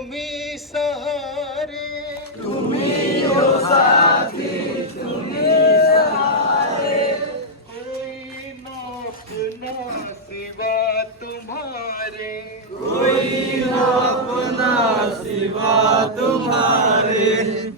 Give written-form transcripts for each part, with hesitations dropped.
तुम्ही सहारे, तुम्ही हो साथी, तुम्ही सहारे, कोई ना अपना सिवा तुम्हारे, कोई न अपना सिवा तुम्हारे।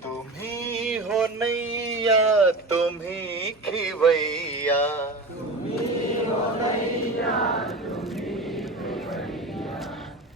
तुम्ही हो नैया तुम्ही खिवैया,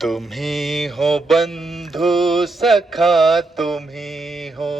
तुम्ही हो बंधु सखा तुम्ही हो,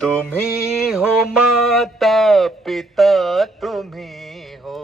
तुम्ही हो माता पिता तुम्ही हो,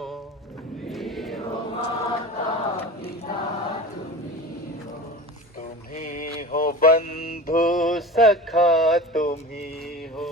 तुम्ही हो बंधु सखा तुम्ही हो,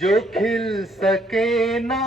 जो खिल सके ना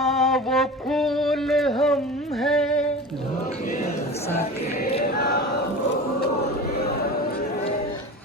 वो फूल हम हैं,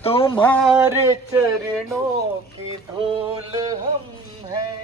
तुम्हारे चरणों की धूल हम हैं,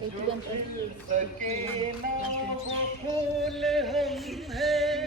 जो खिल सके ना वो फूल हम हैं,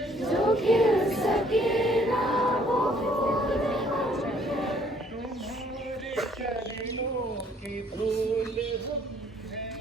तुम्हारे चरणों की धूल हम हैं,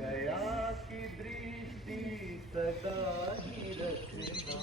दया की दृष्टि सदा ही रखना,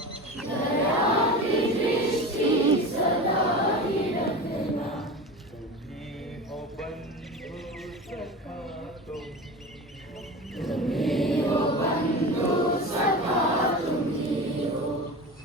तुम्ही हो बंधु सखा तुम्ही हो,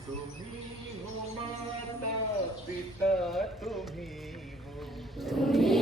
तुम्ही हो माता पिता तुम्ही हो, तुम्ही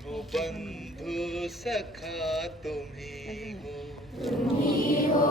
हो बंधु सखा तुम्ही हो, तुम्ही हो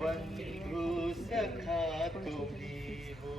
बंधु सखा तुम्ही हो,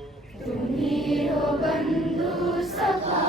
तुम्ही हो बंधु सखा